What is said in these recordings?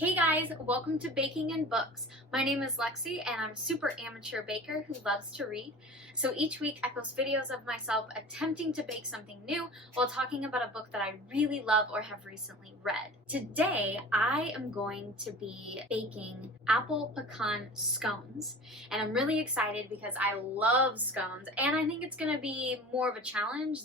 Hey guys, welcome to Baking and Books. My name is Lexi and I'm a super amateur baker who loves to read. So each week I post videos of myself attempting to bake something new while talking about a book that I really love or have recently read. Today I am going to be baking apple pecan scones, and I'm really excited because I love scones and I think it's going to be more of a challenge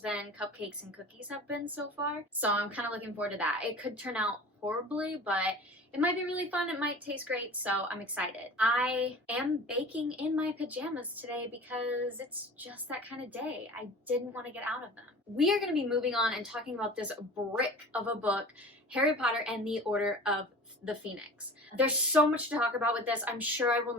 than cupcakes and cookies have been so far. So I'm kind of looking forward to that. It could turn out horribly, but it might be really fun, it might taste great, so I'm excited. I am baking in my pajamas today because it's just that kind of day. I didn't want to get out of them. We are going to be moving on and talking about this brick of a book, Harry Potter and the Order of the Phoenix. There's so much to talk about with this. I'm sure I will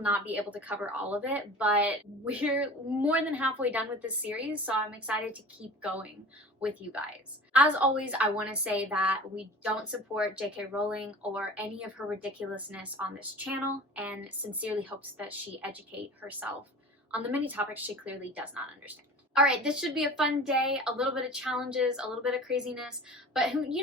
not be able to cover all of it, but we're more than halfway done with this series, so I'm excited to keep going with you guys. As always, I want to say that we don't support J.K. Rowling or any of her ridiculousness on this channel, and sincerely hopes that she educate herself on the many topics she clearly does not understand. Alright, this should be a fun day, a little bit of challenges, a little bit of craziness, but you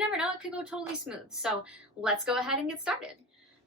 never know, it could go totally smooth. So let's go ahead and get started.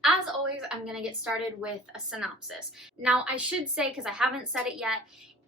As always, I'm going to get started with a synopsis. Now, I should say, because I haven't said it yet,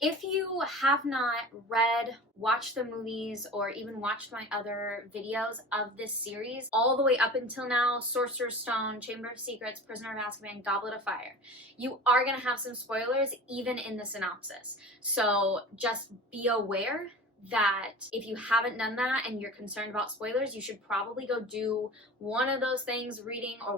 if you have not read, watched the movies, or even watched my other videos of this series, all the way up until now, Sorcerer's Stone, Chamber of Secrets, Prisoner of Azkaban, Goblet of Fire, you are going to have some spoilers even in the synopsis. So just be aware that if you haven't done that and you're concerned about spoilers, you should probably go do one of those things, reading or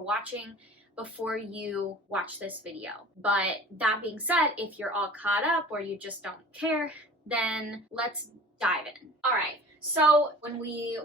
watching, before you watch this video. But that being said, if you're all caught up or you just don't care, then let's dive in. Alright, so when we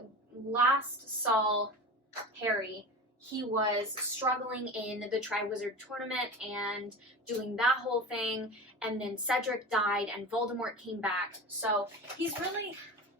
last saw Harry, he was struggling in the Triwizard Tournament and doing that whole thing, and then Cedric died and Voldemort came back. So he's really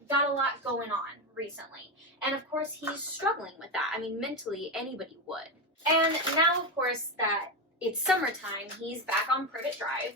got a lot going on recently. And of course he's struggling with that. I mean, mentally, anybody would. And now, of course, that it's summertime, he's back on Privet Drive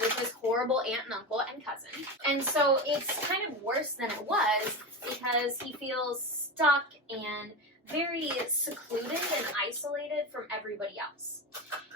with his horrible aunt and uncle and cousin. And so it's kind of worse than it was because he feels stuck and very secluded and isolated from everybody else.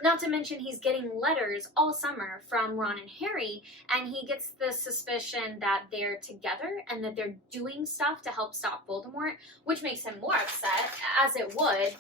Not to mention he's getting letters all summer from Ron and Harry, and he gets the suspicion that they're together and that they're doing stuff to help stop Voldemort, which makes him more upset, as it would,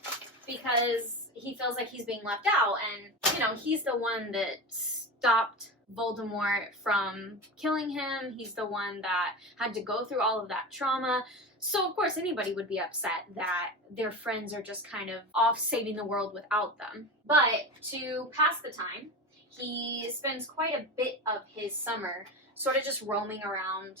because he feels like he's being left out, and, you know, he's the one that stopped Voldemort from killing him. He's the one that had to go through all of that trauma. So, of course, anybody would be upset that their friends are just kind of off saving the world without them. But to pass the time, he spends quite a bit of his summer sort of just roaming around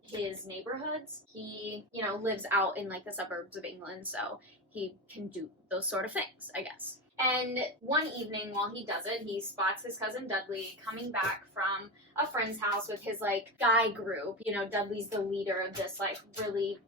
his neighborhoods. He, you know, lives out in, like, the suburbs of England, so he can do those sort of things, I guess. And one evening while he does it, he spots his cousin Dudley coming back from a friend's house with his, like, guy group. You know, Dudley's the leader of this, like, really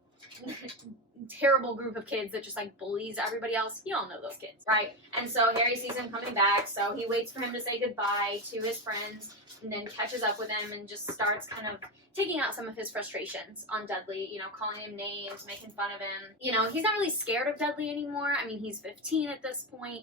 terrible group of kids that just, like, bullies everybody else. You all know those kids, right? And so Harry sees him coming back, so he waits for him to say goodbye to his friends and then catches up with him and just starts kind of taking out some of his frustrations on Dudley, you know, calling him names, making fun of him. You know, he's not really scared of Dudley anymore. I mean, he's 15 at this point,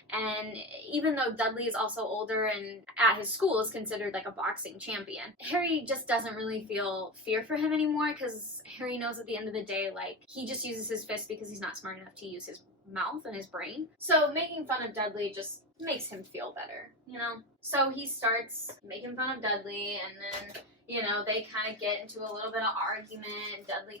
and even though Dudley is also older and at his school is considered like a boxing champion, Harry just doesn't really feel fear for him anymore, because Harry knows at the end of the day, like, he just uses his fist because he's not smart enough to use his mouth and his brain. So making fun of Dudley just makes him feel better, you know? So he starts making fun of Dudley, and then, you know, they kind of get into a little bit of argument. Dudley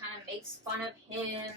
kind of makes fun of him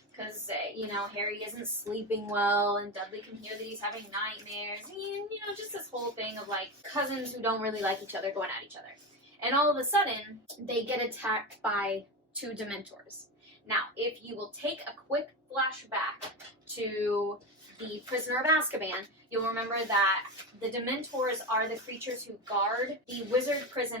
because, you know, Harry isn't sleeping well, and Dudley can hear that he's having nightmares. And, you know, just this whole thing of, like, cousins who don't really like each other going at each other. And all of a sudden, they get attacked by 2 Dementors. Now, if you will take a quick flashback to the Prisoner of Azkaban, you'll remember that the Dementors are the creatures who guard the wizard prison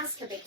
Azkaban,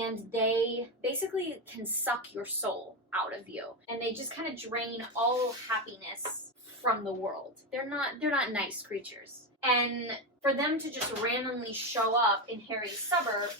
and they basically can suck your soul out of you, and they just kind of drain all happiness from the world. They're not nice creatures, and for them to just randomly show up in Harry's suburb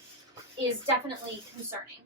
is definitely concerning.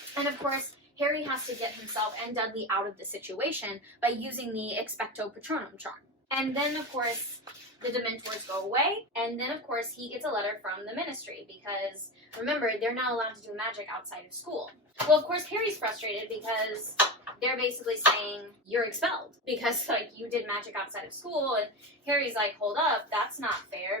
And of course, Harry has to get himself and Dudley out of the situation by using the Expecto Patronum charm. And then, of course, the Dementors go away, and then, of course, he gets a letter from the Ministry, because, remember, they're not allowed to do magic outside of school. Well, of course, Harry's frustrated because they're basically saying, you're expelled, because, like, you did magic outside of school, and Harry's like, hold up, that's not fair,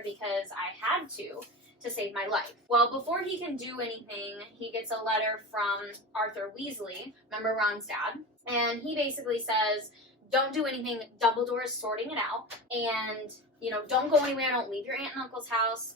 because I had to save my life. Well, before he can do anything, he gets a letter from Arthur Weasley, remember Ron's dad, and he basically says, don't do anything, Dumbledore is sorting it out, and, you know, don't go anywhere, don't leave your aunt and uncle's house.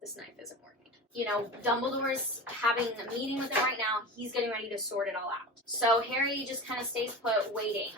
This knife isn't working. You know, Dumbledore's having a meeting with him right now, he's getting ready to sort it all out. So Harry just kind of stays put, waiting,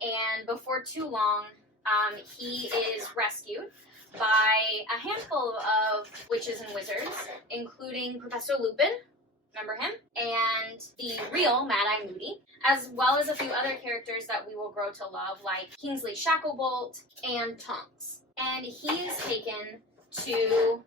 and before too long, he is rescued by a handful of witches and wizards, including Professor Lupin, remember him, and the real Mad-Eye Moody, as well as a few other characters that we will grow to love, like Kingsley Shacklebolt and Tonks. And he is taken to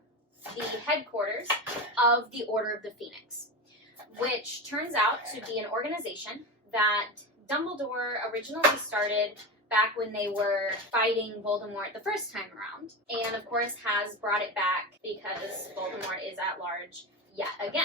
the headquarters of the Order of the Phoenix, which turns out to be an organization that Dumbledore originally started back when they were fighting Voldemort the first time around, and of course has brought it back because Voldemort is at large yet again.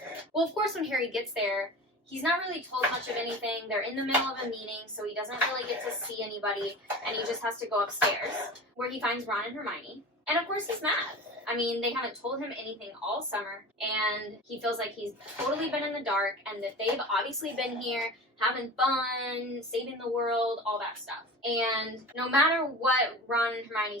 Well, of course, when Harry gets there, he's not really told much of anything. They're in the middle of a meeting, so he doesn't really get to see anybody, and he just has to go upstairs, where he finds Ron and Hermione. And of course, he's mad. I mean, they haven't told him anything all summer, and he feels like he's totally been in the dark, and that they've obviously been here having fun, saving the world, all that stuff. And no matter what Ron and Hermione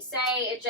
say,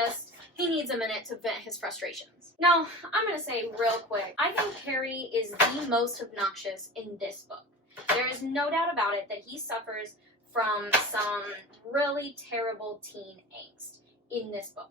he needs a minute to vent his frustrations. Now, I'm going to say real quick, I think Harry is the most obnoxious in this book. There is no doubt about it that he suffers from some really terrible teen angst in this book.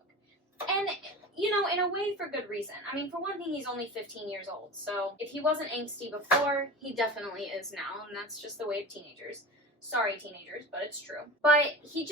And, you know, in a way for good reason. I mean, for one thing, he's only 15 years old, so if he wasn't angsty before, he definitely is now, and that's just the way of teenagers. Sorry, teenagers, but it's true. But his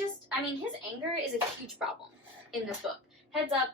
anger is a huge problem in this book. Heads up,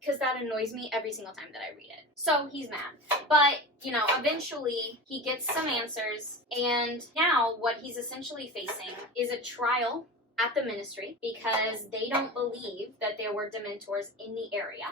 because that annoys me every single time that I read it. So he's mad. But, you know, eventually he gets some answers, and now what he's essentially facing is a trial at the Ministry because they don't believe that there were Dementors in the area.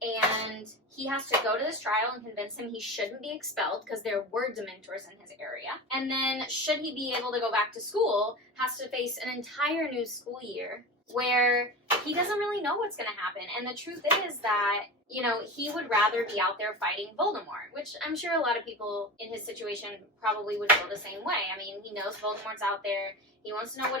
And he has to go to this trial and convince him he shouldn't be expelled because there were Dementors in his area. And then, should he be able to go back to school, has to face an entire new school year where he doesn't really know what's going to happen. And the truth is that, you know, he would rather be out there fighting Voldemort, which I'm sure a lot of people in his situation probably would feel the same way. I mean, he knows Voldemort's out there. He wants to know what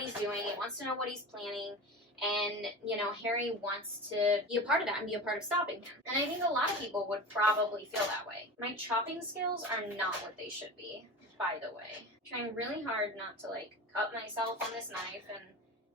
he's doing. He wants to know what he's planning. And, you know, Harry wants to be a part of that and be a part of stopping him. And I think a lot of people would probably feel that way. My chopping skills are not what they should be, by the way. I'm trying really hard not to, like, cut myself on this knife and,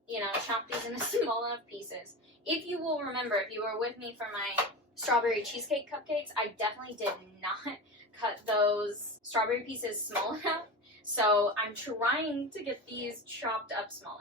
you know, chop these into small enough pieces. If you will remember, if you were with me for my strawberry cheesecake cupcakes, I definitely did not cut those strawberry pieces small enough. So I'm trying to get these chopped up smaller.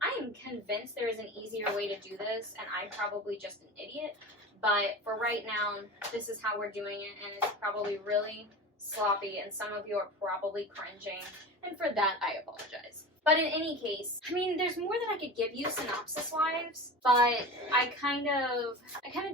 I am convinced there is an easier way to do this, and I'm probably just an idiot. But for right now, this is how we're doing it, and it's probably really sloppy, and some of you are probably cringing. And for that, I apologize. But in any case, I mean, there's more that I could give you synopsis-wise, but I kind of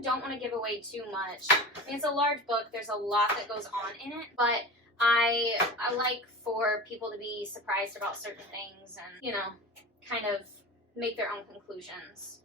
don't want to give away too much. I mean, it's a large book. There's a lot that goes on in it, but I like for people to be surprised about certain things and, you know, kind of make their own conclusions,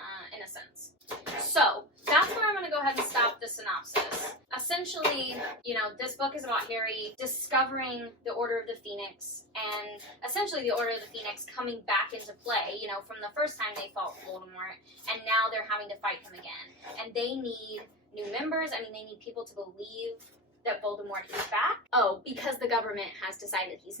in a sense. So, that's where I'm going to go ahead and stop the synopsis. Essentially, you know, this book is about Harry discovering the Order of the Phoenix, and essentially the Order of the Phoenix coming back into play, you know, from the first time they fought Voldemort, and now they're having to fight him again. And they need new members. I mean, they need people to believe that Voldemort is back. Oh, because the government has decided he's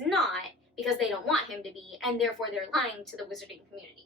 not, because they don't want him to be, and therefore they're lying to the wizarding community.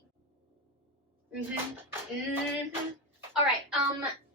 Alright,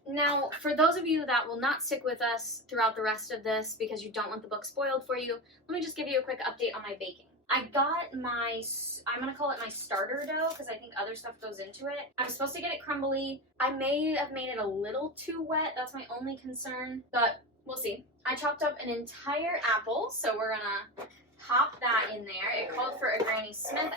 now, for those of you that will not stick with us throughout the rest of this because you don't want the book spoiled for you, let me just give you a quick update on my baking. I got my, I'm going to call it my starter dough because I think other stuff goes into it. I was supposed to get it crumbly. I may have made it a little too wet. That's my only concern, but we'll see. I chopped up an entire apple, so we're going to pop that in there. It called for a Granny Smith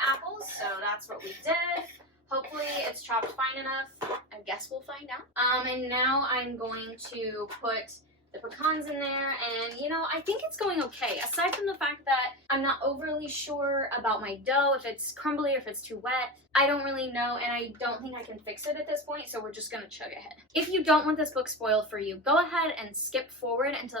apple, so that's what we did. Hopefully it's chopped fine enough. I guess we'll find out. And now I'm going to put the pecans in there, and you know, I think it's going okay. Aside from the fact that I'm not overly sure about my dough, if it's crumbly or if it's too wet, I don't really know, and I don't think I can fix it at this point, so we're just gonna chug ahead. If you don't want this book spoiled for you, go ahead and skip forward until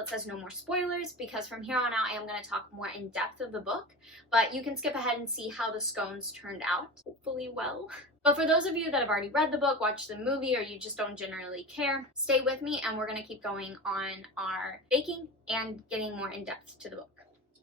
it says no more spoilers, because from here on out I am gonna talk more in depth of the book, but you can skip ahead and see how the scones turned out, hopefully well. But for those of you that have already read the book, watched the movie, or you just don't generally care, stay with me and we're gonna keep going on our baking and getting more in depth to the book.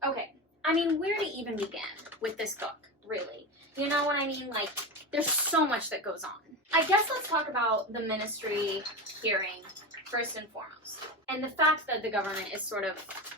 Okay, I mean, where to even begin with this book, really? You know what I mean? Like, there's so much that goes on. I guess let's talk about the ministry hearing first and foremost. And the fact that the government is sort of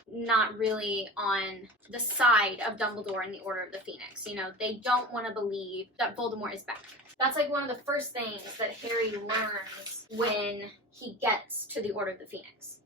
not really on the side of Dumbledore and the Order of the Phoenix. You know, they don't want to believe that Voldemort is back. That's like one of the first things that Harry learns when he gets to the Order of the Phoenix.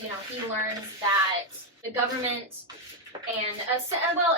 You know, he learns that the government and,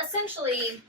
essentially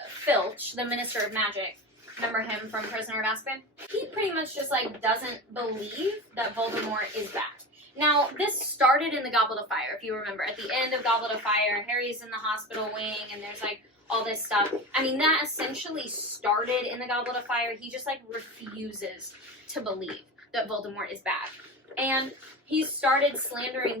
Filch, the Minister of Magic, remember him from Prisoner of Azkaban? He pretty much just, like, doesn't believe that Voldemort is back. Now, this started in the Goblet of Fire, if you remember. At the end of Goblet of Fire, Harry's in the hospital wing, and there's, like, all this stuff. I mean, that essentially started in the Goblet of Fire. He just, like, refuses to believe that Voldemort is back. And he started slandering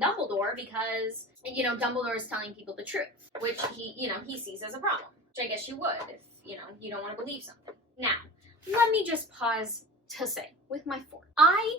Dumbledore because, you know, Dumbledore is telling people the truth, which he sees as a problem. Which I guess you would if, you don't want to believe something. Now, let me just pause to say, with my fork, I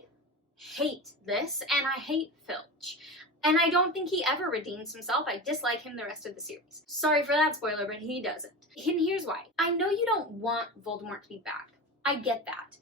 hate this, and I hate Filch. And I don't think he ever redeems himself. I dislike him the rest of the series. Sorry for that spoiler, but he doesn't. And here's why. I know you don't want Voldemort to be back. I get that,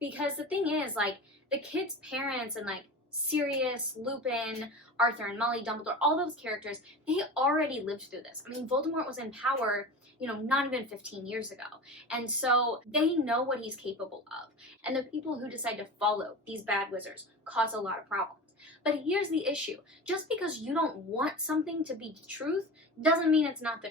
because the thing is, like, the kids' parents and, like, Sirius, Lupin, Arthur and Molly, Dumbledore, all those characters, they already lived through this. I mean, Voldemort was in power, not even 15 years ago. And so they know what he's capable of. And the people who decide to follow these bad wizards cause a lot of problems. But here's the issue. Just because you don't want something to be the truth doesn't mean it's not the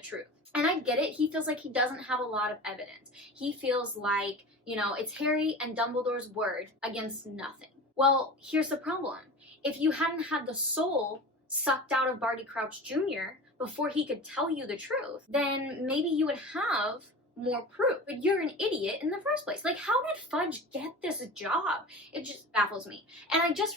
truth. And I get it. He feels like he doesn't have a lot of evidence. He feels like, it's Harry and Dumbledore's word against nothing. Well, here's the problem. If you hadn't had the soul sucked out of Barty Crouch Jr. before he could tell you the truth, then maybe you would have more proof. But you're an idiot in the first place. Like, how did Fudge get this job? It just baffles me. And I just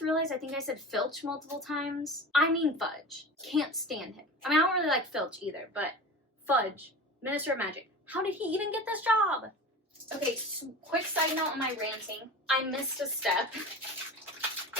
realized I think I said Filch multiple times. I mean Fudge. Can't stand him. I mean, I don't really like Filch either, but Fudge, Minister of Magic. How did he even get this job? Okay, quick side note on my ranting. I missed a step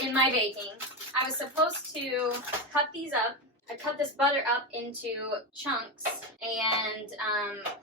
in my baking. I was supposed to cut these up. I cut this butter up into chunks and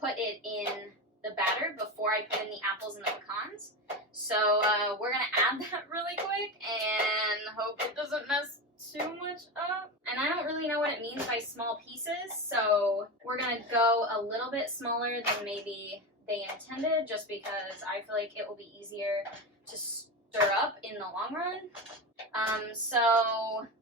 put it in the batter before I put in the apples and the pecans. So we're going to add that really quick and hope it doesn't mess too much up. And I don't really know what it means by small pieces, so we're going to go a little bit smaller than maybe they intended, just because I feel like it will be easier to stir up in the long run. So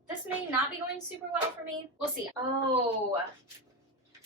this may not be going super well for me. We'll see. Oh,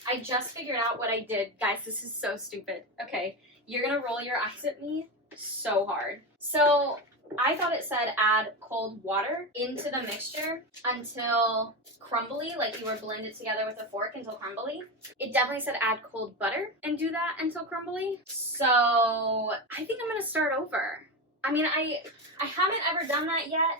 I just figured out what I did. Guys, this is so stupid. Okay, you're gonna roll your eyes at me so hard. So I thought it said add cold water into the mixture until crumbly, like you were blended together with a fork until crumbly. It definitely said add cold butter and do that until crumbly. So I think I'm gonna start over. I mean, I haven't ever done that yet,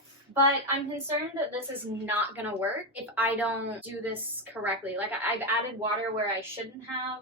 but I'm concerned that this is not gonna work if I don't do this correctly. Like, I've added water where I shouldn't have,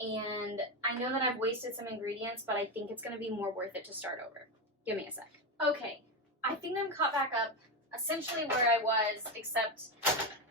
and I know that I've wasted some ingredients, but I think it's gonna be more worth it to start over. Give me a sec. Okay, I think I'm caught back up essentially where I was, except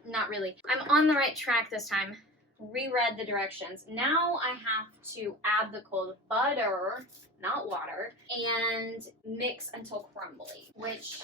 not really. I'm on the right track this time. Reread the directions. Now I have to add the cold butter, not water, and mix until crumbly, which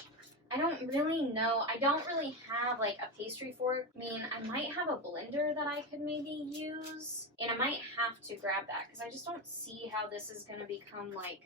I don't really know. I don't really have like a pastry fork. I mean, I might have a blender that I could maybe use, and I might have to grab that because I just don't see how this is going to become like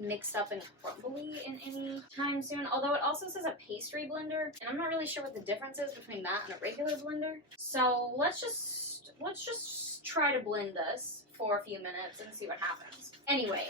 mixed up and crumbly in any time soon. Although it also says a pastry blender, and I'm not really sure what the difference is between that and a regular blender. So let's just try to blend this for a few minutes and see what happens. Anyway,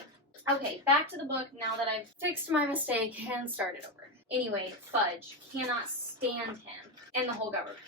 Okay, back to the book now that I've fixed my mistake and started over. Anyway, Fudge cannot stand him and the whole government.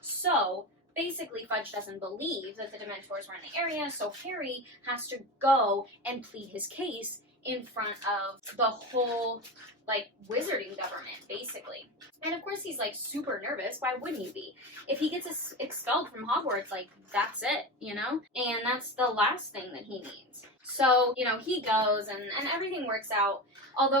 So, basically, Fudge doesn't believe that the Dementors were in the area, so Harry has to go and plead his case in front of the whole, like, wizarding government, basically. And of course he's, like, super nervous. Why wouldn't he be? If he gets expelled from Hogwarts, like, that's it, you know? And that's the last thing that he needs. So, you know, he goes and everything works out. Although,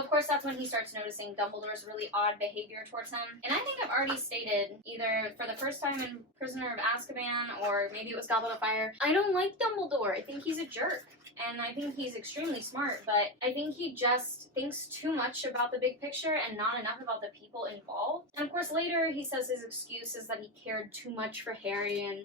of course, that's when he starts noticing Dumbledore's really odd behavior towards him. And I think I've already stated, either for the first time in Prisoner of Azkaban, or maybe it was Goblet of Fire, I don't like Dumbledore. I think he's a jerk. And I think he's extremely smart, but I think he just thinks too much about the big picture and not enough about the people involved. And of course, later he says his excuse is that he cared too much for Harry and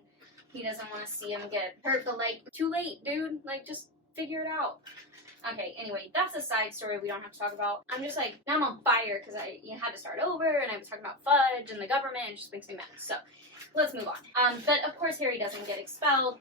he doesn't want to see him get hurt, but like, too late, dude. Like, just figure it out. Okay, anyway, that's a side story we don't have to talk about. I'm just like, now I'm on fire because I had to start over and I was talking about Fudge and the government. It just makes me mad. So, let's move on. But of course, Harry doesn't get expelled.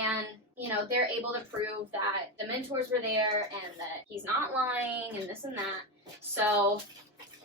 And, you know, they're able to prove that the Mentors were there and that he's not lying and this and that. So,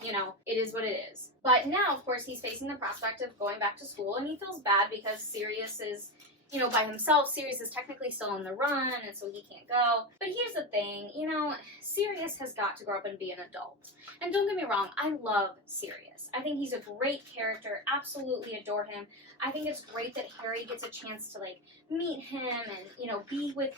you know, it is what it is. But now, of course, he's facing the prospect of going back to school, and he feels bad because Sirius is, you know, by himself. Sirius is technically still on the run, and so he can't go. But here's the thing, you know, Sirius has got to grow up and be an adult. And don't get me wrong, I love Sirius. I think he's a great character, absolutely adore him. I think it's great that Harry gets a chance to, like, meet him and, you know, be with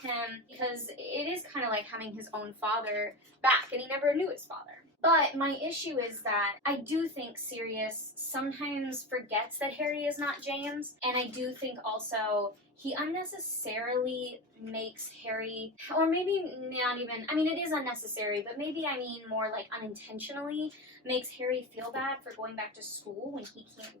him, because it is kind of like having his own father back, and he never knew his father. But my issue is that I do think Sirius sometimes forgets that Harry is not James, and I do think also he unnecessarily makes Harry, or maybe not even, I mean, it is unnecessary, but maybe I mean more like unintentionally, makes Harry feel bad for going back to school when he can't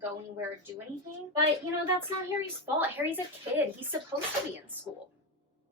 go anywhere or do anything. But, you know, that's not Harry's fault. Harry's a kid. He's supposed to be in school.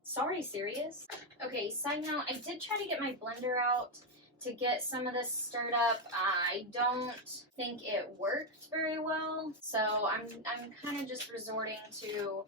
Sorry, Sirius. Okay, side note, I did try to get my blender out to get some of this stirred up. I don't think it worked very well, so I'm kind of just resorting to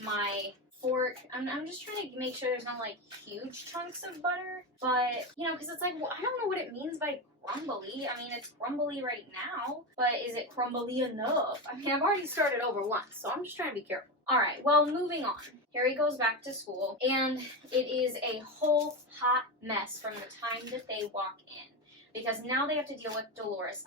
my fork. I'm just trying to make sure there's not like huge chunks of butter, but you know, because it's like, well, I don't know what it means by crumbly. I mean, it's crumbly right now, but is it crumbly enough? I mean, I've already started over once, so I'm just trying to be careful. Alright, well, moving on. Harry goes back to school, and it is a whole hot mess from the time that they walk in, because now they have to deal with Dolores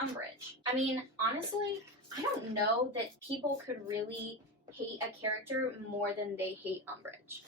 Umbridge. I mean, honestly, I don't know that people could really hate a character more than they hate Umbridge.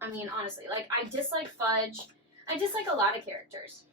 I mean, honestly, like, I dislike Fudge. I dislike a lot of characters.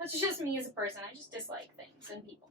That's just me as a person. I just dislike things and people.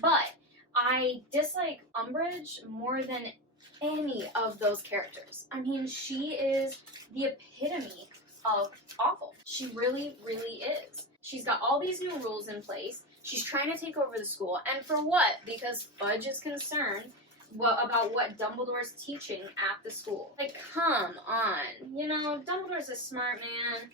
But I dislike Umbridge more than any of those characters. I mean, she is the epitome of awful. She really, really is. She's got all these new rules in place. She's trying to take over the school. And for what? Because Fudge is concerned about what Dumbledore's teaching at the school. Like, come on. You know, Dumbledore's a smart man.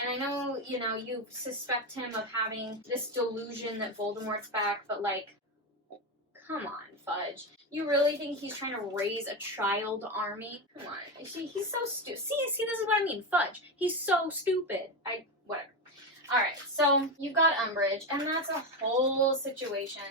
And I know, you know, you suspect him of having this delusion that Voldemort's back. But, like, come on, Fudge. You really think he's trying to raise a child army? Come on. He's so stupid. See, this is what I mean. Fudge. He's so stupid. Whatever. Alright, so you've got Umbridge, and that's a whole situation.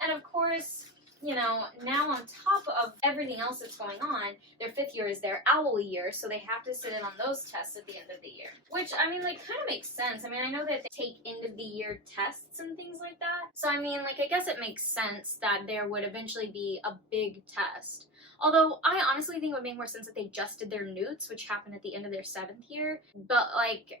And of course, you know, now on top of everything else that's going on, their 5th year is their owl year, so they have to sit in on those tests at the end of the year. Which, I mean, like, kind of makes sense. I mean, I know that they take end-of-the-year tests and things like that. So, I mean, like, I guess it makes sense that there would eventually be a big test. Although, I honestly think it would make more sense if they just did their newts, which happened at the end of their 7th year. But, like,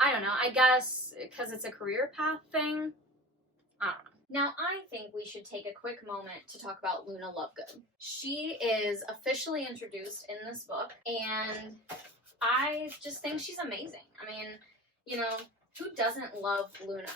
I don't know. I guess because it's a career path thing. I don't know. Now, I think we should take a quick moment to talk about Luna Lovegood. She is officially introduced in this book, and I just think she's amazing. I mean, you know, who doesn't love Luna?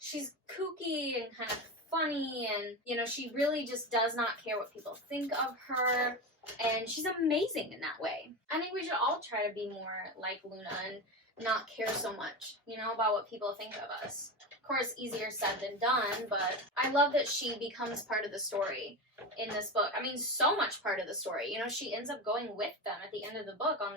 She's kooky and kind of funny, and, you know, she really just does not care what people think of her, and she's amazing in that way. I think we should all try to be more like Luna and not care so much, you know, about what people think of us. course, easier said than done, but I love that she becomes part of the story in this book. I mean, so much part of the story. You know, she ends up going with them at the end of the book on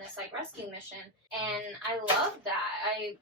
this, like, rescue mission, and I love that.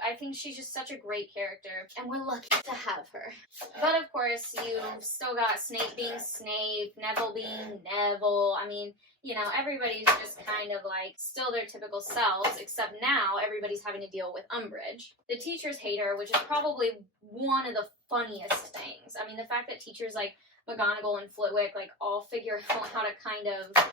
I think she's just such a great character, and we're lucky to have her. But, of course, you've still got Snape being Snape, Neville being Neville. I mean, you know, everybody's just kind of like still their typical selves, except now everybody's having to deal with Umbridge. The teachers hate her, which is probably one of the funniest things. I mean, the fact that teachers like McGonagall and Flitwick like all figure out how to kind of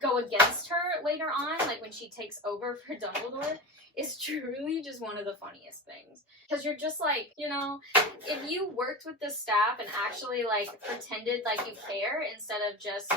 go against her later on, like when she takes over for Dumbledore, is truly just one of the funniest things. Because you're just like, you know, if you worked with the staff and actually like pretended like you care instead of just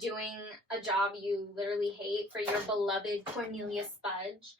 doing a job you literally hate for your beloved Cornelius Fudge,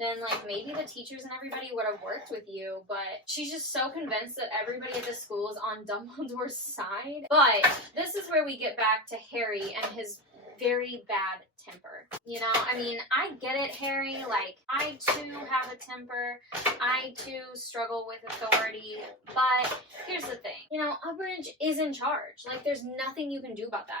then like maybe the teachers and everybody would have worked with you. But she's just so convinced that everybody at the school is on Dumbledore's side. But this is where we get back to Harry and his very bad temper. You know, I mean, I get it, Harry. Like, I too have a temper. I too struggle with authority. But here's the thing. You know, Umbridge is in charge. Like, there's nothing you can do about that.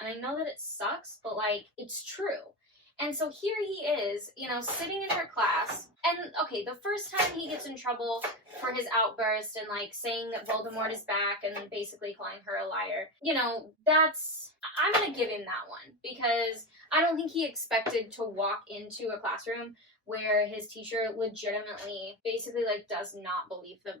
And I know that it sucks, but like, it's true. And so here he is, you know, sitting in her class. And, okay, the first time he gets in trouble for his outburst and, like, saying that Voldemort is back and basically calling her a liar, you know, I'm going to give him that one. Because I don't think he expected to walk into a classroom where his teacher legitimately basically, like, does not believe that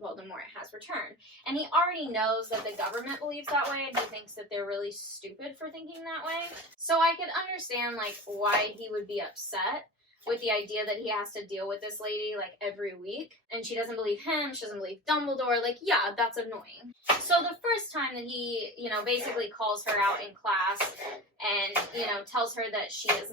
Voldemort has returned. And he already knows that the government believes that way, and he thinks that they're really stupid for thinking that way. So I could understand, like, why he would be upset with the idea that he has to deal with this lady, like, every week. And she doesn't believe him, she doesn't believe Dumbledore. Like, yeah, that's annoying. So the first time that he, you know, basically calls her out in class and, you know, tells her that she is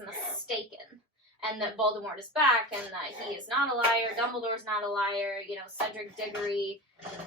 mistaken, and that Voldemort is back, and that he is not a liar, Dumbledore's not a liar, you know, Cedric Diggory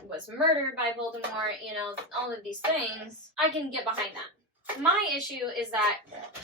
was murdered by Voldemort, you know, all of these things, I can get behind that. My issue is that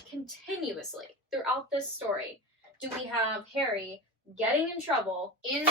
continuously, throughout this story, do we have Harry getting in trouble in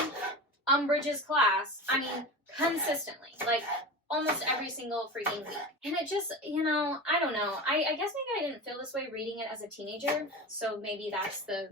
Umbridge's class, I mean, consistently, like, almost every single freaking week. And it just, you know, I don't know. I guess maybe I didn't feel this way reading it as a teenager, so maybe that's the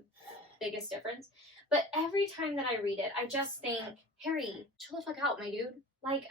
biggest difference. But every time that I read it, I just think, Harry, chill the fuck out, my dude. Like,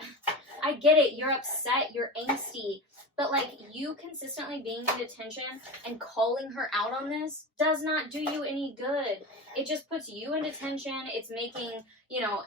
I get it, you're upset, you're angsty, but like, you consistently being in detention and calling her out on this does not do you any good. It just puts you in detention. It's making, you know,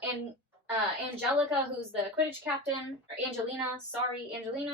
Angelica, who's the Quidditch captain, or Angelina,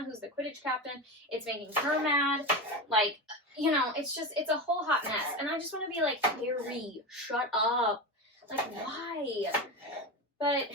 who's the Quidditch captain, it's making her mad. Like, you know, it's a whole hot mess. And I just want to be like, Harry, shut up. Like, why? But,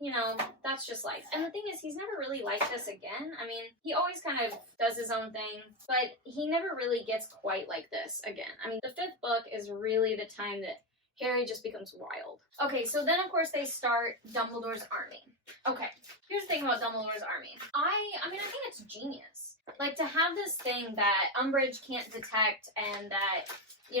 you know, that's just life. And the thing is, he's never really like this again. I mean, he always kind of does his own thing, but he never really gets quite like this again. I mean, the 5th book is really the time that Harry just becomes wild. Okay, so then of course they start Dumbledore's army. Okay, here's the thing about Dumbledore's army. I mean, I think it's genius. Like, to have this thing that Umbridge can't detect and that, you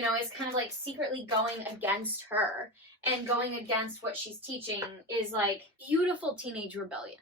know, is kind of like secretly going against her and going against what she's teaching is like beautiful teenage rebellion.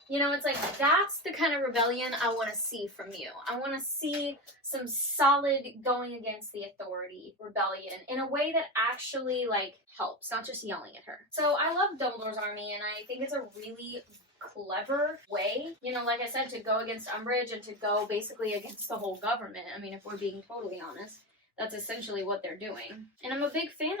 You know, it's like, that's the kind of rebellion I want to see from you. I want to see some solid going against the authority rebellion in a way that actually, like, helps, not just yelling at her. So I love Dumbledore's army, and I think it's a really clever way, you know, like I said, to go against Umbridge and to go basically against the whole government. I mean, if we're being totally honest, that's essentially what they're doing. And I'm a big fan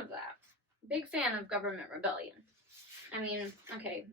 of that. Big fan of government rebellion. I mean, okay,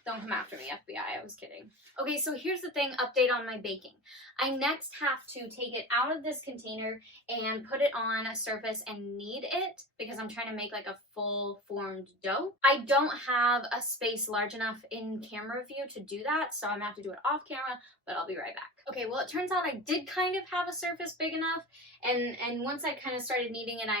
don't come after me, FBI, I was kidding. Okay, so here's the thing, update on my baking. I next have to take it out of this container and put it on a surface and knead it because I'm trying to make like a full formed dough. I don't have a space large enough in camera view to do that, so I'm gonna have to do it off camera, but I'll be right back. Okay, well, it turns out I did kind of have a surface big enough, and once I kind of started kneading it, I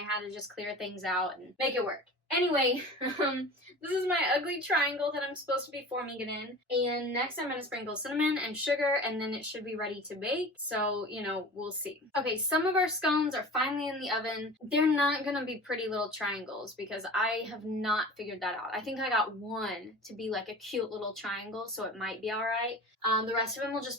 had to just clear things out and make it work. Anyway, this is my ugly triangle that I'm supposed to be forming it in. And next I'm going to sprinkle cinnamon and sugar, and then it should be ready to bake. So, you know, we'll see. Okay, some of our scones are finally in the oven. They're not going to be pretty little triangles because I have not figured that out. I think I got one to be like a cute little triangle, so it might be all right. The rest of them will just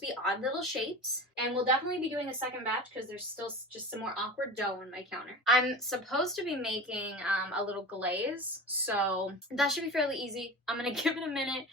be odd little shapes, and we'll definitely be doing a second batch because there's still just some more awkward dough on my counter. I'm supposed to be making a little glaze, so that should be fairly easy. I'm gonna give it a minute,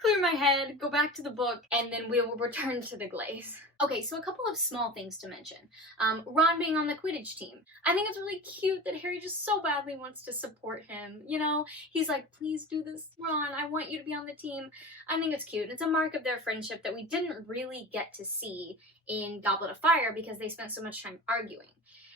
clear my head, go back to the book, and then we will return to the glaze. Okay, so a couple of small things to mention. Ron being on the Quidditch team. I think it's really cute that Harry just so badly wants to support him, you know? He's like, please do this, Ron, I want you to be on the team. I think it's cute. It's a mark of their friendship that we didn't really get to see in Goblet of Fire because they spent so much time arguing.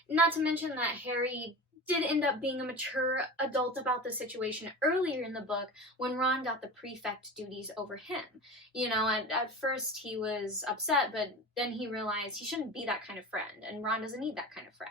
Not to mention that Harry did end up being a mature adult about the situation earlier in the book when Ron got the prefect duties over him. You know, at first he was upset, but then he realized he shouldn't be that kind of friend, and Ron doesn't need that kind of friend.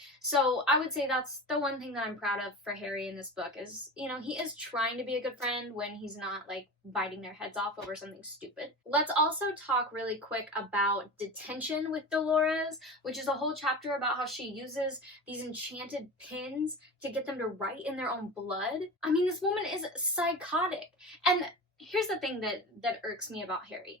So I would say that's the one thing that I'm proud of for Harry in this book is, you know, he is trying to be a good friend when he's not, like, biting their heads off over something stupid. Let's also talk really quick about detention with Dolores, which is a whole chapter about how she uses these enchanted pins to get them to write in their own blood. I mean, this woman is psychotic. And here's the thing that irks me about Harry.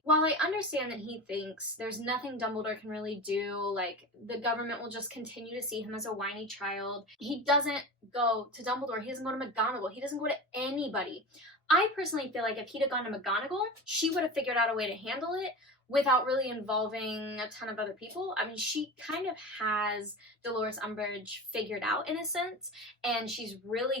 While I understand that he thinks there's nothing Dumbledore can really do, like, the government will just continue to see him as a whiny child, he doesn't go to Dumbledore, he doesn't go to McGonagall, he doesn't go to anybody. I personally feel like if he'd have gone to McGonagall, she would have figured out a way to handle it without really involving a ton of other people. I mean, she kind of has Dolores Umbridge figured out in a sense, and she's really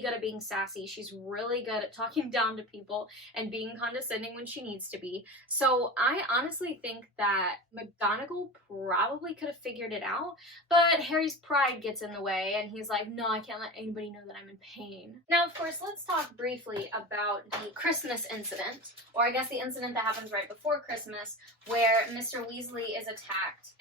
good at being sassy. She's really good at talking down to people and being condescending when she needs to be. So I honestly think that McGonagall probably could have figured it out, but Harry's pride gets in the way, and he's like, no, I can't let anybody know that I'm in pain. Now, of course, let's talk briefly about the Christmas incident, or I guess the incident that happens right before Christmas, where Mr. Weasley is attacked.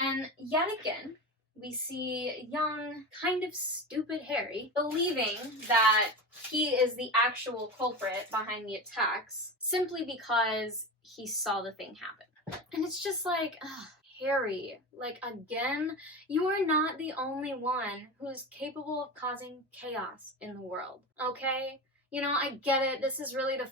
And yet again, we see young, kind of stupid Harry believing that he is the actual culprit behind the attacks simply because he saw the thing happen. And it's just like, ugh, Harry, like, again, you are not the only one who's capable of causing chaos in the world, okay? You know, I get it. This is really the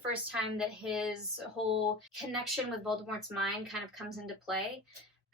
first time that his whole connection with Voldemort's mind kind of comes into play.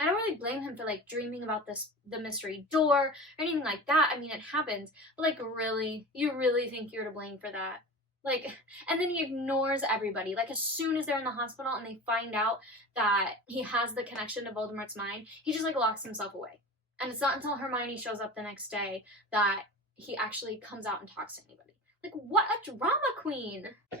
I don't really blame him for, like, dreaming about the mystery door or anything like that. I mean, it happens. But, like, really? You really think you're to blame for that? Like, and then he ignores everybody. Like, as soon as they're in the hospital and they find out that he has the connection to Voldemort's mind, he just, like, locks himself away. And it's not until Hermione shows up the next day that he actually comes out and talks to anybody. Like, what a drama queen! But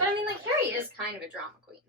I mean, like, Harry is kind of a drama queen.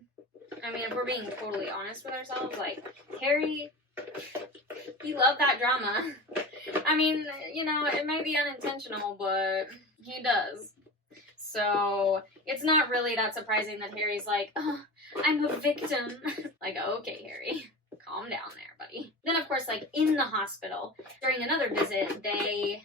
I mean, if we're being totally honest with ourselves, like, Harry, he loved that drama. I mean, you know, it might be unintentional, but he does. So, it's not really that surprising that Harry's like, oh, I'm a victim. Like, okay, Harry, calm down there, buddy. Then, of course, like, in the hospital, during another visit, they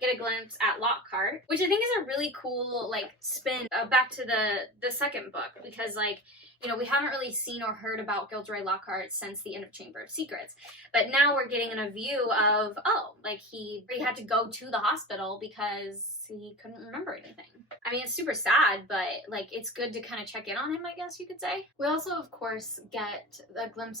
get a glimpse at Lockhart, which I think is a really cool, like, spin back to the second book, because, like, you know, we haven't really seen or heard about Gilderoy Lockhart since the end of Chamber of Secrets. But now we're getting in a view of, oh, like, he had to go to the hospital because he couldn't remember anything. I mean, it's super sad, but, like, it's good to kind of check in on him, I guess you could say. We also, of course, get a glimpse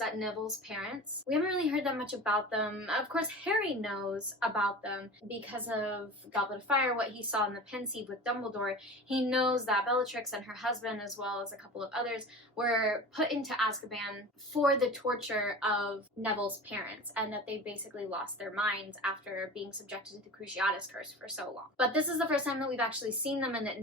at Neville's parents. We haven't really heard that much about them. Of course, Harry knows about them because of Goblet of Fire, what he saw in the Pensieve with Dumbledore. He knows that Bellatrix and her husband, as well as a couple of others, were put into Azkaban for the torture of Neville's parents, and that they basically lost their minds after being subjected to the Cruciatus Curse for so long. But this is the first time that we've actually seen them, and that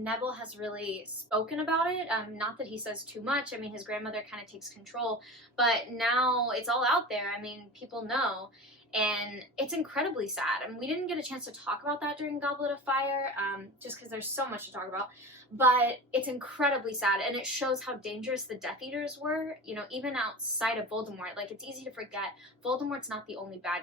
Neville has really spoken about it. Not that he says too much. I mean, his grandmother kind of takes control, but now it's all out there. I mean, people know. and it's incredibly sad. I mean, we didn't get a chance to talk about that during Goblet of Fire, just because there's so much to talk about, but it's incredibly sad, and it shows how dangerous the Death Eaters were, you know, even outside of Voldemort. Like, it's easy to forget Voldemort's not the only bad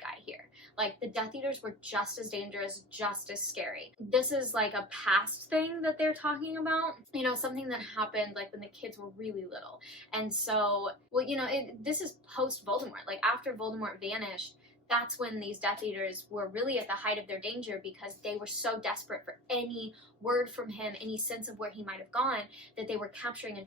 guy here. Like, the Death Eaters were just as dangerous, just as scary. This is like a past thing that they're talking about, you know, something that happened like when the kids were really little. And so, well, you know, this is post-Voldemort. Like, after Voldemort vanished, that's when these Death Eaters were really at the height of their danger, because they were so desperate for any word from him, any sense of where he might have gone, that they were capturing and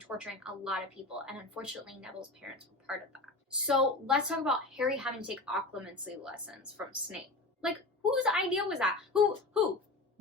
torturing a lot of people. And unfortunately, Neville's parents were part of that. So let's talk about Harry having to take occlumency lessons from Snape. Like, whose idea was that? Who?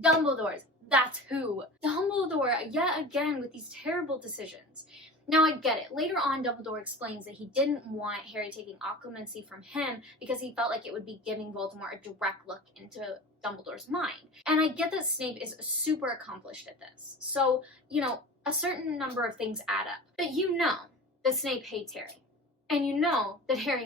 Dumbledore's. That's who. Dumbledore, yet again, with these terrible decisions. Now, I get it. Later on, Dumbledore explains that he didn't want Harry taking occlumency from him because he felt like it would be giving Voldemort a direct look into Dumbledore's mind. And I get that Snape is super accomplished at this. So, you know, a certain number of things add up. But you know that Snape hates Harry. And you know that Harry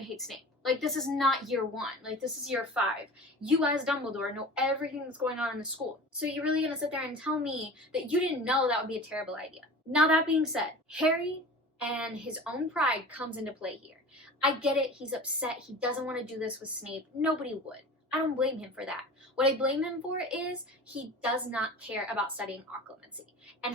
hates Snape. Like, this is not year 1. Like, this is year 5. You as Dumbledore know everything that's going on in the school. So you're really gonna sit there and tell me that you didn't know that would be a terrible idea. Now, that being said, Harry and his own pride comes into play here. I get it. He's upset. He doesn't want to do this with Snape. Nobody would. I don't blame him for that. What I blame him for is he does not care about studying occlumency. And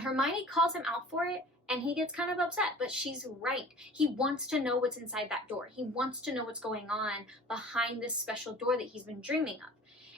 Hermione calls him out for it, and he gets kind of upset, but she's right. He wants to know what's inside that door. He wants to know what's going on behind this special door that he's been dreaming of.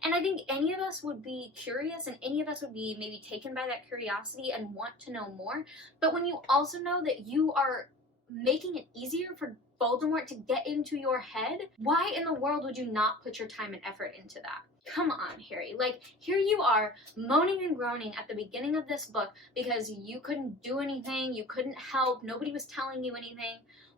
And I think any of us would be curious, and any of us would be maybe taken by that curiosity and want to know more. But when you also know that you are making it easier for Voldemort to get into your head, why in the world would you not put your time and effort into that? Come on, Harry. Like, here you are moaning and groaning at the beginning of this book because you couldn't do anything, you couldn't help, nobody was telling you anything.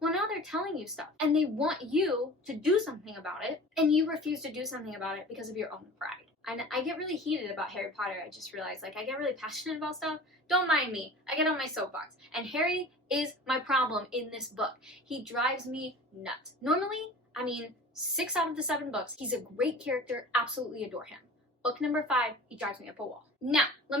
Well, now they're telling you stuff, and they want you to do something about it, and you refuse to do something about it because of your own pride. And I get really heated about Harry Potter. I just realized, like, I get really passionate about stuff. Don't mind me. I get on my soapbox. And Harry is my problem in this book. He drives me nuts. Normally, I mean, 6 out of the 7 books, he's a great character, absolutely adore him. Book number 5, he drives me up a wall. Now, let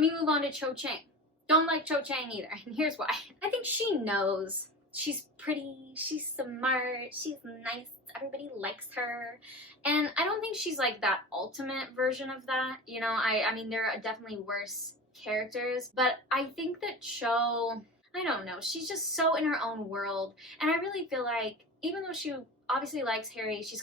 me move on to Cho Chang. Don't like Cho Chang either, and here's why. I think she knows. She's pretty, she's smart, she's nice, everybody likes her. And I don't think she's like that ultimate version of that. You know, I mean, there are definitely worse characters, but I think that Cho, I don't know, she's just so in her own world. And I really feel like, even though she obviously likes Harry, she's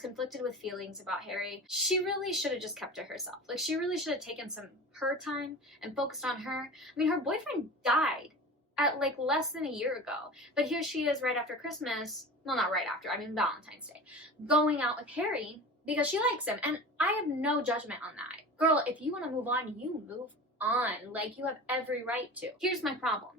conflicted with feelings about Harry, she really should have just kept to herself. Like, she really should have taken some her time and focused on her. I mean, her boyfriend died at like less than a year ago. But here she is right after Christmas, well, not right after, I mean Valentine's Day, going out with Harry because she likes him. And I have no judgment on that. Girl, if you want to move on, you move on. Like, you have every right to. Here's my problem.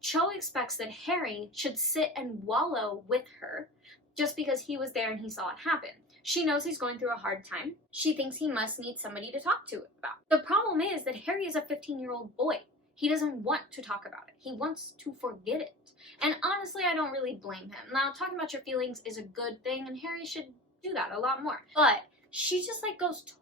Cho expects that Harry should sit and wallow with her just because he was there and he saw it happen. She knows he's going through a hard time. She thinks he must need somebody to talk to about. The problem is that Harry is a 15-year-old boy. He doesn't want to talk about it. He wants to forget it. And honestly, I don't really blame him. Now, talking about your feelings is a good thing, and Harry should do that a lot more. But she just like goes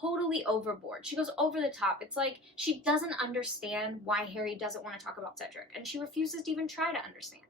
totally overboard. She goes over the top. It's like she doesn't understand why Harry doesn't want to talk about Cedric, and she refuses to even try to understand.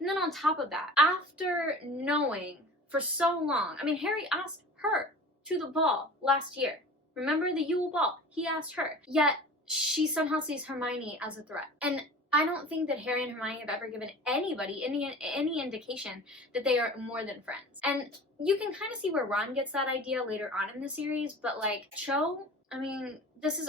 And then on top of that, after knowing for so long, I mean, Harry asked her to the ball last year. Remember the Yule Ball? He asked her. Yet she somehow sees Hermione as a threat. And I don't think that Harry and Hermione have ever given anybody any indication that they are more than friends. And you can kind of see where Ron gets that idea later on in the series, but like Cho, I mean, this has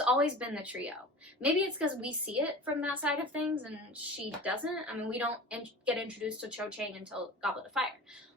always been the trio. Maybe it's because we see it from that side of things and she doesn't. I mean, we don't get introduced to Cho Chang until Goblet of Fire.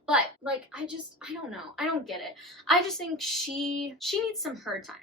But like, I don't know. I don't get it. I just think she needs some her time.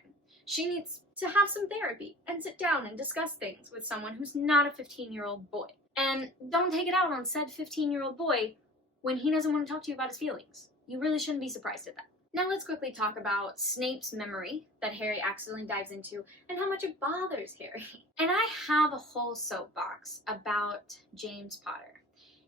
She needs to have some therapy and sit down and discuss things with someone who's not a 15-year-old boy. And don't take it out on said 15-year-old boy when he doesn't want to talk to you about his feelings. You really shouldn't be surprised at that. Now let's quickly talk about Snape's memory that Harry accidentally dives into and how much it bothers Harry. And I have a whole soapbox about James Potter.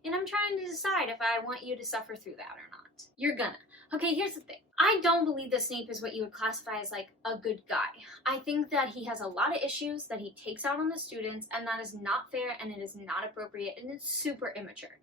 And I'm trying to decide if I want you to suffer through that or not. You're gonna. Okay, here's the thing. I don't believe that Snape is what you would classify as like a good guy. I think that he has a lot of issues that he takes out on the students, and that is not fair, and it is not appropriate, and it's super immature.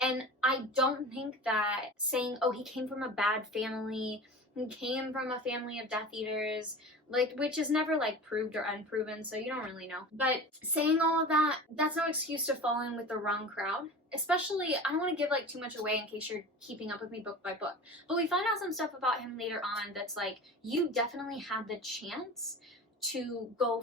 And I don't think that saying, oh, he came from a bad family, he came from a family of Death Eaters, like, which is never like proved or unproven, so you don't really know. But saying all of that, that's no excuse to fall in with the wrong crowd. Especially, I don't want to give like too much away in case you're keeping up with me book by book. But we find out some stuff about him later on that's like, you definitely had the chance to go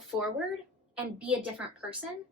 forward and be a different person,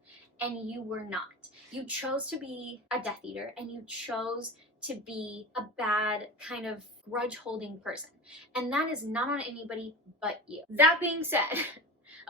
and you were not. You chose to be a Death Eater, and you chose to be a bad kind of grudge-holding person. And that is not on anybody but you. That being said,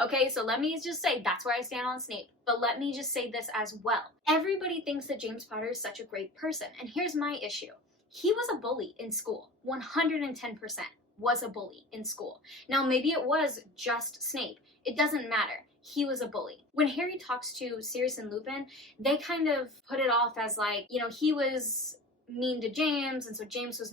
okay, so let me just say that's where I stand on Snape, but let me just say this as well. Everybody thinks that James Potter is such a great person, and here's my issue. He was a bully in school, 110% was a bully in school. Now, maybe it was just Snape. It doesn't matter. He was a bully. When Harry talks to Sirius and Lupin, they kind of put it off as like, you know, he was mean to James, and so James was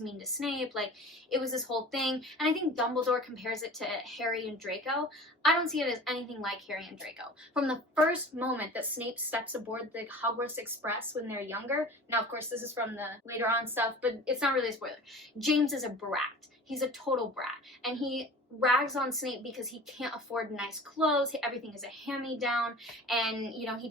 mean to Snape. Like, it was this whole thing. And I think Dumbledore compares it to Harry and Draco. I don't see it as anything like Harry and Draco. From the first moment that Snape steps aboard the Hogwarts Express when they're younger, now of course this is from the later on stuff, but it's not really a spoiler. James is a brat. He's a total brat. And he rags on Snape because he can't afford nice clothes, everything is a hand-me-down, and, you know, he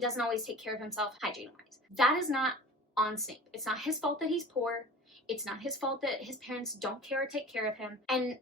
doesn't always take care of himself hygiene-wise. That is not on Snape. It's not his fault that he's poor. It's not his fault that his parents don't care or take care of him. And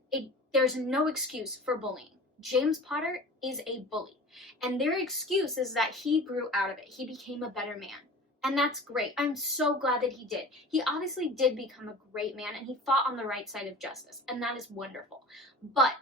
there's no excuse for bullying. James Potter is a bully. And their excuse is that he grew out of it. He became a better man. And that's great. I'm so glad that he did. He obviously did become a great man, and he fought on the right side of justice. And that is wonderful. But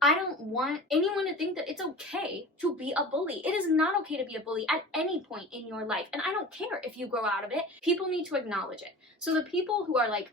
I don't want anyone to think that it's okay to be a bully. It is not okay to be a bully at any point in your life. And I don't care if you grow out of it. People need to acknowledge it. So the people who are like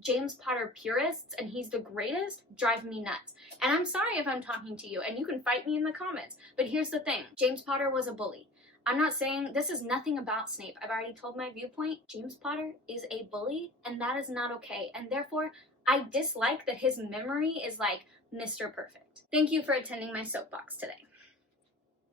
James Potter purists and he's the greatest drive me nuts. And I'm sorry if I'm talking to you, and you can fight me in the comments. But here's the thing. James Potter was a bully. I'm not saying this is nothing about Snape. I've already told my viewpoint. James Potter is a bully, and that is not okay. And therefore, I dislike that his memory is like Mr. Perfect. Thank you for attending my soapbox today.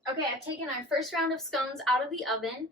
Okay, I've taken our first round of scones out of the oven.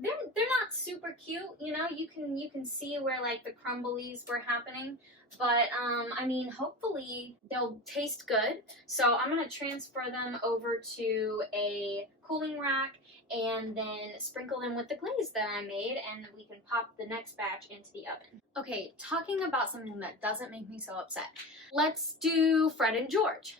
They're not super cute, you know. You can see where like the crumblies were happening, but I mean, hopefully they'll taste good. So I'm gonna transfer them over to a cooling rack and then sprinkle them with the glaze that I made, and we can pop the next batch into the oven. Okay, talking about something that doesn't make me so upset. Let's do Fred and George.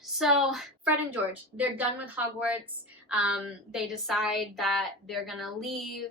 So, Fred and George, they're done with Hogwarts. They decide that they're gonna leave,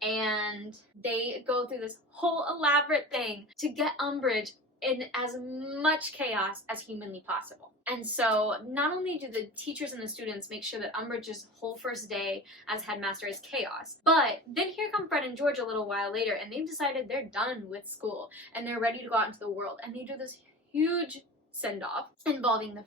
and they go through this whole elaborate thing to get Umbridge in as much chaos as humanly possible. And so not only do the teachers and the students make sure that Umbridge's whole first day as headmaster is chaos, but then here come Fred and George a little while later, and they've decided they're done with school and they're ready to go out into the world, and they do this huge send-off involving the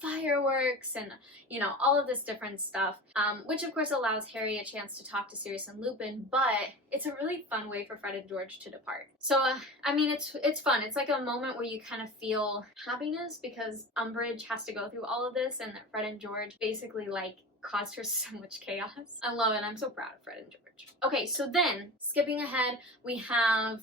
fireworks and, you know, all of this different stuff, which of course allows Harry a chance to talk to Sirius and Lupin, but it's a really fun way for Fred and George to depart. So, I mean, it's fun. It's like a moment where you kind of feel happiness because Umbridge has to go through all of this, and that Fred and George basically, like, caused her so much chaos. I love it. I'm so proud of Fred and George. Okay, so then, skipping ahead, we have,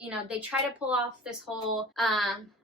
you know, they try to pull off this whole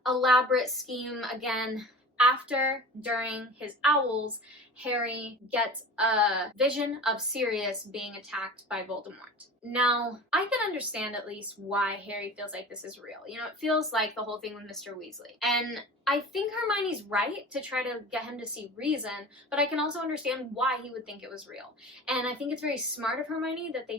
elaborate scheme again. After, during his owls, Harry gets a vision of Sirius being attacked by Voldemort. Now, I can understand at least why Harry feels like this is real. You know, it feels like the whole thing with Mr. Weasley. And I think Hermione's right to try to get him to see reason, but I can also understand why he would think it was real. And I think it's very smart of Hermione that they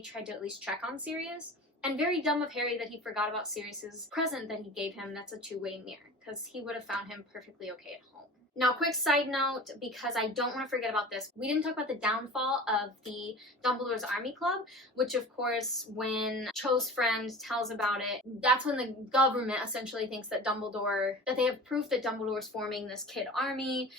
tried to at least check on Sirius. And very dumb of Harry that he forgot about Sirius's present that he gave him that's a two-way mirror, because he would have found him perfectly okay at home. Now, quick side note, because I don't want to forget about this, we didn't talk about the downfall of the Dumbledore's Army Club, which of course, when Cho's friend tells about it, that's when the government essentially thinks that that they have proof that Dumbledore's forming this kid army,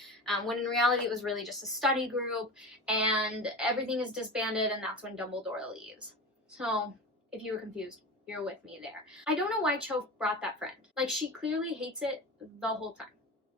when in reality it was really just a study group, and everything is disbanded, and that's when Dumbledore leaves. So, if you were confused, you're with me there. I don't know why Cho brought that friend. Like, she clearly hates it the whole time.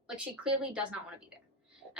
Like, she clearly does not want to be there.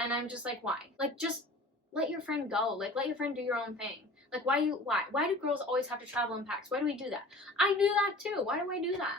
And I'm just like, why? Like, just let your friend go. Like, let your friend do your own thing. Like, why do girls always have to travel in packs? Why do we do that? I do that too. Why do I do that?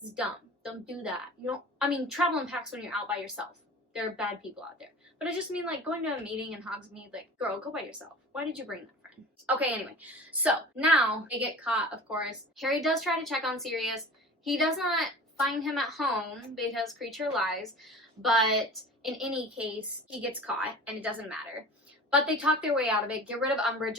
It's dumb. Don't do that. You don't, I mean, travel in packs when you're out by yourself. There are bad people out there. But I just mean, like, going to a meeting and Hogsmeade, like, girl, go by yourself. Why did you bring that friend? Okay, anyway. So, now they get caught, of course. Harry does try to check on Sirius. He does not find him at home because Creature lies. But in any case, he gets caught, and it doesn't matter. But they talk their way out of it, get rid of Umbridge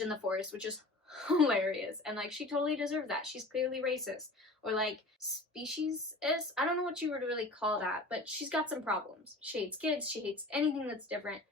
in the forest, which is hilarious. And, like, she totally deserves that. She's clearly racist. Or, like, speciesist? I don't know what you would really call that, but she's got some problems. She hates kids. She hates anything that's different.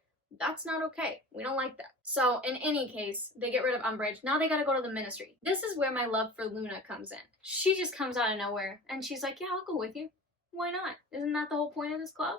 That's not okay. We don't like that. So, in any case, they get rid of Umbridge. Now they gotta go to the Ministry. This is where my love for Luna comes in. She just comes out of nowhere, and she's like, yeah, I'll go with you. Why not? Isn't that the whole point of this club?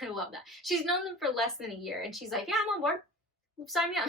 I love that. She's known them for less than a year, and she's like, yeah, I'm on board. Sign me up.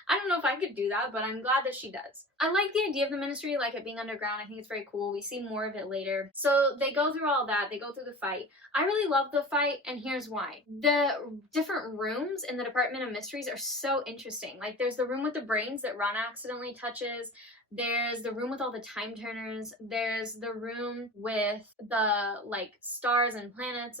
I don't know if I could do that, but I'm glad that she does. I like the idea of the Ministry, like it being underground. I think it's very cool. We see more of it later. So they go through all that. They go through the fight. I really love the fight, and here's why. The different rooms in the Department of Mysteries are so interesting. Like, there's the room with the brains that Ron accidentally touches. There's the room with all the time turners. There's the room with the, like, stars and planets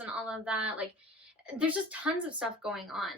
and all of that. Like, there's just tons of stuff going on.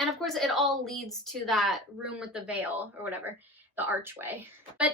And of course, it all leads to that room with the veil, or whatever, the archway. But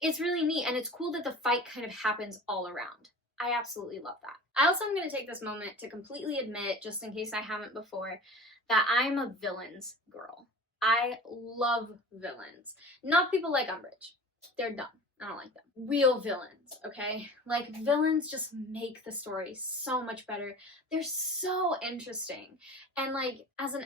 it's really neat, and it's cool that the fight kind of happens all around. I absolutely love that. I also am going to take this moment to completely admit, just in case I haven't before, that I'm a villains girl. I love villains. Not people like Umbridge. They're dumb. I don't like them. Real villains, okay? Like, villains just make the story so much better. They're so interesting. And, like, as an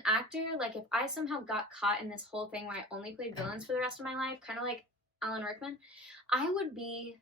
actor, like, if I somehow got caught in this whole thing where I only played villains for the rest of my life, kind of like Alan Rickman, I would be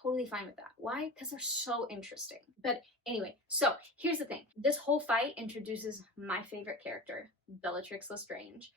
totally fine with that. Why? Because they're so interesting. But anyway, so here's the thing. This whole fight introduces my favorite character, Bellatrix Lestrange.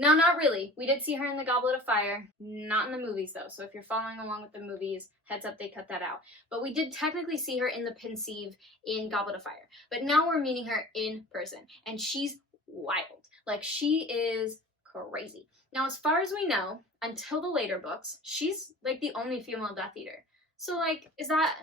No, not really. We did see her in the Goblet of Fire. Not in the movies, though. So if you're following along with the movies, heads up, they cut that out. But we did technically see her in the Pensieve in Goblet of Fire. But now we're meeting her in person. And she's wild. Like, she is crazy. Now, as far as we know, until the later books, she's, like, the only female Death Eater. So, like, is that,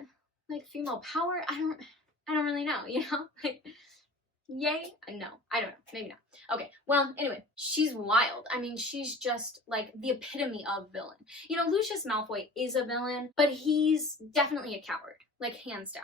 like, female power? I don't really know, you know? Like, yay? No, I don't know. Maybe not. Okay, well, anyway, she's wild. I mean, she's just, like, the epitome of villain. You know, Lucius Malfoy is a villain, but he's definitely a coward. Like, hands down.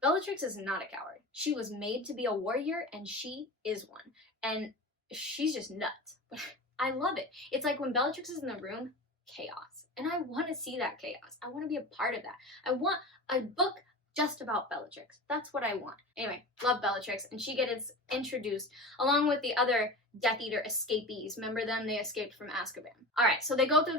Bellatrix is not a coward. She was made to be a warrior, and she is one. And she's just nuts. But I love it. It's like when Bellatrix is in the room, chaos. And I want to see that chaos. I want to be a part of that. I want a book just about Bellatrix. That's what I want. Anyway, love Bellatrix, and she gets introduced along with the other Death Eater escapees. Remember them? They escaped from Azkaban. All right, so they go through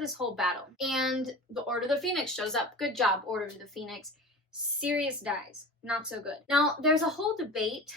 this whole battle, and the Order of the Phoenix shows up. Good job, Order of the Phoenix. Sirius dies. Not so good. Now, there's a whole debate,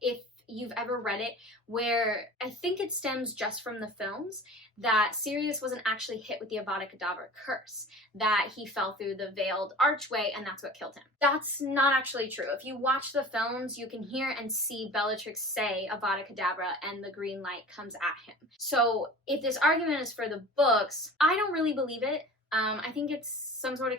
if you've ever read it, where I think it stems just from the films, that Sirius wasn't actually hit with the Avada Kedavra curse, that he fell through the veiled archway and that's what killed him. That's not actually true. If you watch the films, you can hear and see Bellatrix say Avada Kedavra and the green light comes at him. So if this argument is for the books, I don't really believe it. I think it's some sort of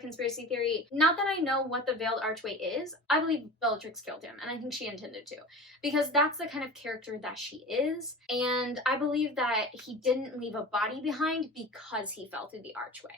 conspiracy theory. Not that I know what the veiled archway is. I believe Bellatrix killed him, and I think she intended to, because that's the kind of character that she is, and I believe that he didn't leave a body behind because he fell through the archway.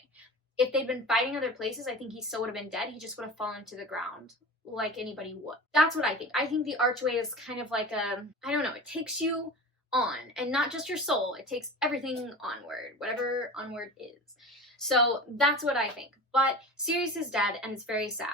If they'd been fighting other places, I think he still would have been dead. He just would have fallen to the ground like anybody would. That's what I think. I think the archway is kind of like a, I don't know, it takes you on, and not just your soul. It takes everything onward, whatever onward is. So that's what I think. But Sirius is dead, and it's very sad.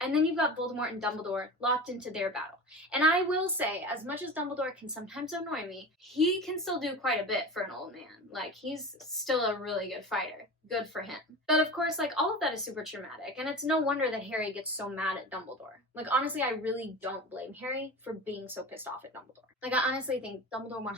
And then you've got Voldemort and Dumbledore locked into their battle. And I will say, as much as Dumbledore can sometimes annoy me, he can still do quite a bit for an old man. Like, he's still a really good fighter. Good for him. But of course, like, all of that is super traumatic, and it's no wonder that Harry gets so mad at Dumbledore. Like, honestly, I really don't blame Harry for being so pissed off at Dumbledore. Like, I honestly think Dumbledore 100%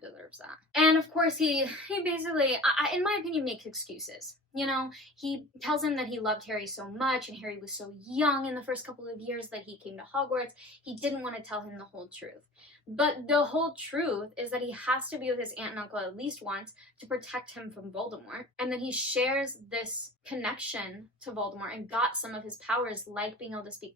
deserves that. And of course, he basically, in my opinion, makes excuses. You know, he tells him that he loved Harry so much, and Harry was so young in the first couple of years that he came to Hogwarts, he didn't want to tell him the whole truth. But the whole truth is that he has to be with his aunt and uncle at least once to protect him from Voldemort. And then he shares this connection to Voldemort and got some of his powers, like being able to speak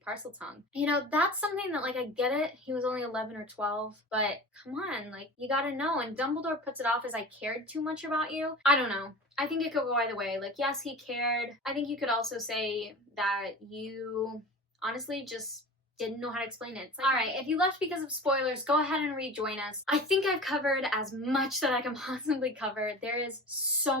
Parseltongue. You know, that's something that, like, I get it. He was only 11 or 12, but come on, like, you gotta know. And Dumbledore puts it off as I cared too much about you. I don't know. I think it could go either way. Like, yes, he cared. I think you could also say that you honestly just didn't know how to explain it. Like, all right, if you left because of spoilers, go ahead and rejoin us. I think I've covered as much that I can possibly cover. There is so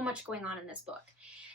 much going on in this book.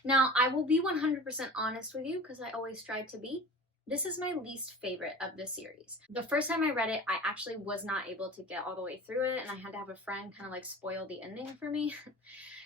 Now, I will be 100% honest with you, because I always try to be. This is my least favorite of the series. The first time I read it, I actually was not able to get all the way through it, and I had to have a friend kind of like spoil the ending for me.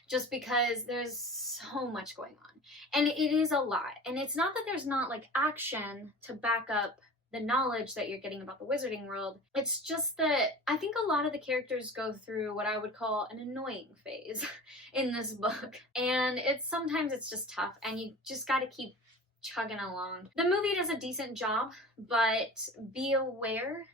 Just because there's so much going on. And it is a lot. And it's not that there's not, like, action to back up the knowledge that you're getting about the wizarding world. It's just that I think a lot of the characters go through what I would call an annoying phase in this book. And sometimes it's just tough, and you just gotta keep chugging along. The movie does a decent job, but be aware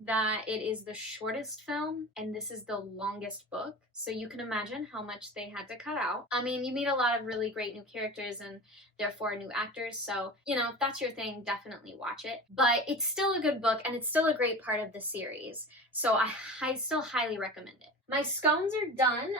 that it is the shortest film and this is the longest book, so you can imagine how much they had to cut out. I mean, you meet a lot of really great new characters and therefore new actors, so, you know, if that's your thing, definitely watch it. But it's still a good book, and it's still a great part of the series, so I still highly recommend it. My scones are done.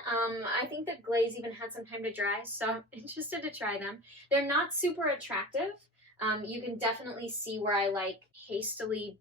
I think the glaze even had some time to dry, so I'm interested to try them. They're not super attractive. You can definitely see where I, like, hastily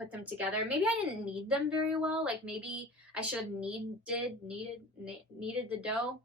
put them together. Maybe I didn't knead them very well. Like, maybe I should have kneaded the dough.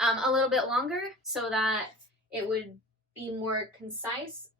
I don't know. A little bit longer so that it would be more concise.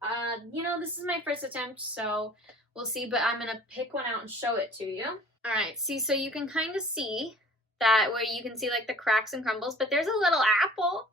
You know, this is my first attempt, so we'll see, but I'm gonna pick one out and show it to you. All right, see, so you can kind of see that where you can see, like, the cracks and crumbles, but there's a little apple.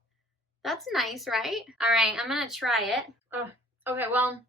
That's nice, right? All right, I'm gonna try it. Oh, okay, well,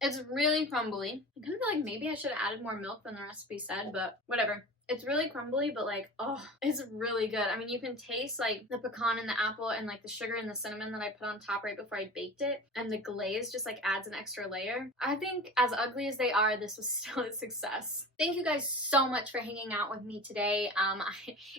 it's really crumbly. I kind of feel like maybe I should have added more milk than the recipe said, but whatever. It's really crumbly, but, like, oh, it's really good. I mean, you can taste, like, the pecan and the apple and, like, the sugar and the cinnamon that I put on top right before I baked it. And the glaze just, like, adds an extra layer. I think as ugly as they are, this was still a success. Thank you guys so much for hanging out with me today.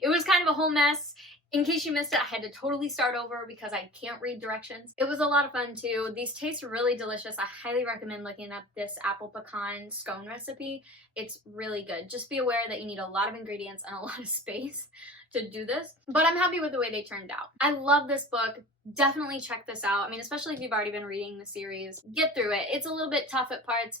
It was kind of a whole mess. In case you missed it, I had to totally start over because I can't read directions. It was a lot of fun too. These taste really delicious. I highly recommend looking up this apple pecan scone recipe. It's really good. Just be aware that you need a lot of ingredients and a lot of space to do this, but I'm happy with the way they turned out. I love this book. Definitely check this out. I mean, especially if you've already been reading the series, get through it. It's a little bit tough at parts,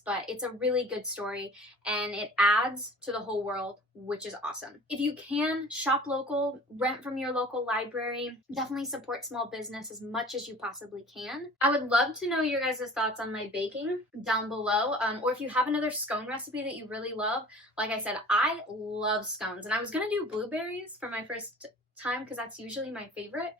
but it's a really good story and it adds to the whole world, which is awesome. If you can, shop local, rent from your local library, definitely support small business as much as you possibly can. I would love to know your guys' thoughts on my baking down below, or if you have another scone recipe that you really love. Like I said, I love scones, and I was gonna do blueberries for my first time because that's usually my favorite,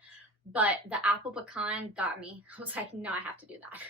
but the apple pecan got me. I was like, no, I have to do that.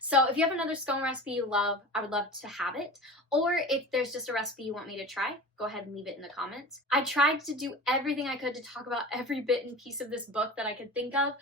So if you have another scone recipe you love, I would love to have it. Or if there's just a recipe you want me to try, go ahead and leave it in the comments. I tried to do everything I could to talk about every bit and piece of this book that I could think of.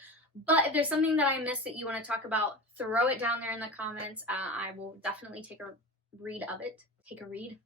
But if there's something that I missed that you want to talk about, throw it down there in the comments. I will definitely take a read of it. Take a read?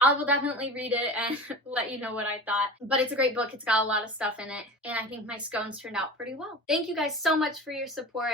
I will definitely read it and let you know what I thought. But it's a great book. It's got a lot of stuff in it. And I think my scones turned out pretty well. Thank you guys so much for your support.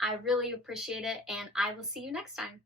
I really appreciate it. And I will see you next time.